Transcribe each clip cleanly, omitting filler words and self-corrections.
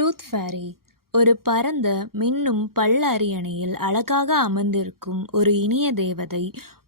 Tooth fairy ஒரு பரந்த மின்னும் பள்ள அரியணையில் அழகாக அமர்ந்திருக்கும் ஒரு இனிய தேவதை.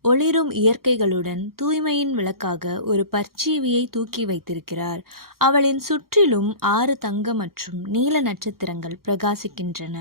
ஒளிரும் இயற்கைகளுடன் தூய்மையின் விளக்காக ஒரு பற்சீவியை தூக்கி வைத்திருக்கிறார். அவளின் சுற்றிலும் 6 தங்க மற்றும் நீல நட்சத்திரங்கள் பிரகாசிக்கின்றன.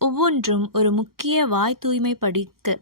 ஒவ்வொன்றும் ஒரு முக்கிய வாய் தூய்மை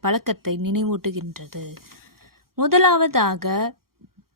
பழக்கத்தை நினைவூட்டுகின்றது. முதலாவதாக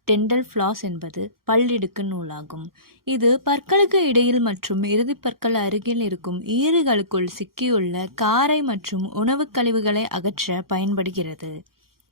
டென்டல் ஃப்ளாஸ் என்பது பல்லிடுக்கு நூலாகும். இது பற்களுக்கு இடையில் மற்றும் இறுதிப் பற்கள் அருகில் இருக்கும் ஈறுகளுக்குள் சிக்கியுள்ள காரை மற்றும் உணவுக் கழிவுகளை அகற்ற பயன்படுகிறது.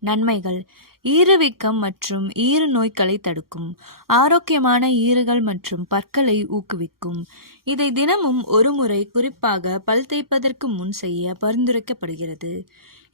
நன்மைகள்: ஈறுவீக்கம் மற்றும் ஈறு நோய்களை தடுக்கும். ஆரோக்கியமான ஈறுகள் மற்றும் பற்களை ஊக்குவிக்கும். இதை தினமும் ஒரு முறை குறிப்பாக பல் தேய்ப்பதற்கு முன் செய்ய பரிந்துரைக்கப்படுகிறது.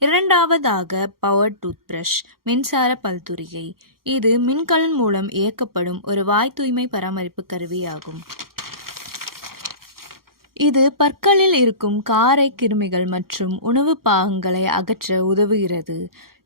இரண்டாவதாக பவர் டூத் பிரஷ் மின்சார பல்துரிகை. இது மின்கலன் மூலம் இயக்கப்படும் ஒரு வாய் தூய்மை பராமரிப்பு கருவியாகும். இது பற்களில் இருக்கும் காரை கிருமிகள் மற்றும் உணவு பாகங்களை அகற்ற உதவுகிறது.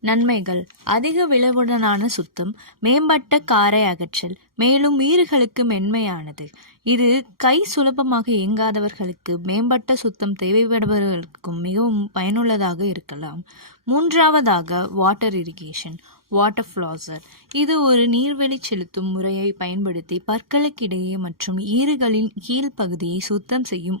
நன்மைகள்: அதிக விளைவுடனான சுத்தம், மேம்பட்ட காரை அகற்றல், மேலும் ஈறுகளுக்கு மென்மையானது. இது கை சுலபமாக இயங்காதவர்களுக்கு மேம்பட்ட சுத்தம் தேவைப்படுபவர்களுக்கும் மிகவும் பயனுள்ளதாக இருக்கலாம். மூன்றாவதாக வாட்டர் இரிகேஷன் வாட்டர் ஃப்ளாசர். இது ஒரு நீர்வெளி செலுத்தும் முறையை பயன்படுத்தி பற்களுக்கிடையே மற்றும் ஈறுகளின் கீழ் பகுதியை சுத்தம் செய்யும்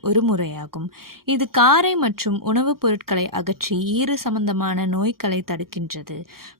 ஒரு முறையாகும். இது காரை மற்றும் உணவுப் பொருட்களை அகற்றி ஈறு சம்பந்தமான நோய்களை தடுக்கின்றது.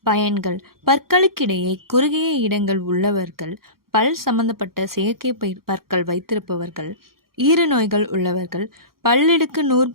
பயன்கள்: பற்களுக்கிடையே குறுகிய இடங்கள் உள்ளவர்கள், பல் சம்பந்தப்பட்ட செயற்கை பற்கள் வைத்திருப்பவர்கள், ஈறு நோய்கள் உள்ளவர்கள், பல்லிடுக்கு நூல்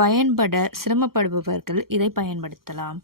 பயன்பட சிரமப்படுபவர்கள் இதை பயன்படுத்தலாம்.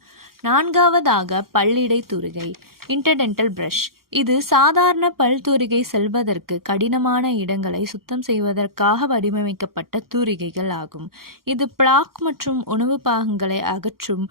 நான்காவதாக பல்லிடை தூரிகை இன்டர்டென்டல் பிரஷ். இது சாதாரண பல் தூரிகை செல்வதற்கு கடினமான இடங்களை சுத்தம் செய்வதற்காக வடிவமைக்கப்பட்ட தூரிகைகள் ஆகும். இது பிளாக் மற்றும் உணவு பாகங்களை அகற்றும்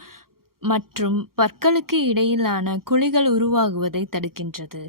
மற்றும் பற்களுக்கு இடையிலான குழிகள் உருவாகுவதை தடுக்கின்றது.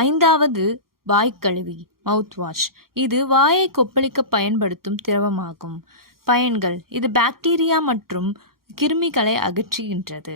ஐந்தாவது வாய்க்கழுவி மவுத் வாஷ். இது வாயை கொப்பளிக்க பயன்படுத்தும் திரவமாகும். பயன்கள்: இது பாக்டீரியா மற்றும் கிருமிகளை அகற்றுகின்றது.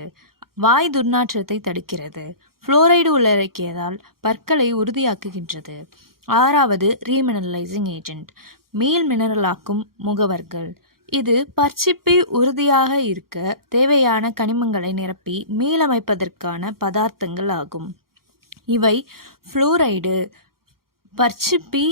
வாய் துர்நாற்றத்தை தடுக்கிறது. புளோரைடு உள்ளடக்கியதால் பற்களை உறுதியாக்குகின்றது. ஆறாவது ரீமினரலைசிங் ஏஜென்ட் மீள் மினரலாக்கும் முகவர்கள். இது பற்சிப்பை உறுதியாக இருக்க தேவையான கனிமங்களை நிரப்பி மீளமைப்பதற்கான பதார்த்தங்கள் ஆகும். இவை புளோரைடு பற்சிப்பி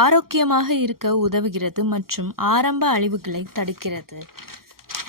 ஆரோக்கியமாக இருக்க உதவுகிறது மற்றும் ஆரம்ப அழிவுகளை தடுக்கிறது.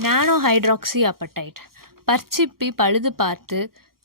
நானோ ஹைட்ராக்சி அப்படைட் பற்சிப்பி பழுது பார்த்து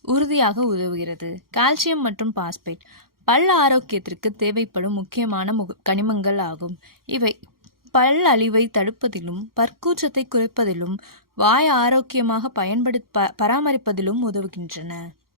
உறுதியாக உதவுகிறது. கால்சியம் மற்றும் பாஸ்பேட் பல் ஆரோக்கியத்திற்கு தேவைப்படும் முக்கியமான கனிமங்கள் ஆகும். இவை பல் அழிவை தடுப்பதிலும் பற்கூற்றத்தை குறைப்பதிலும் வாய் ஆரோக்கியமாக பராமரிப்பதிலும் உதவுகின்றன.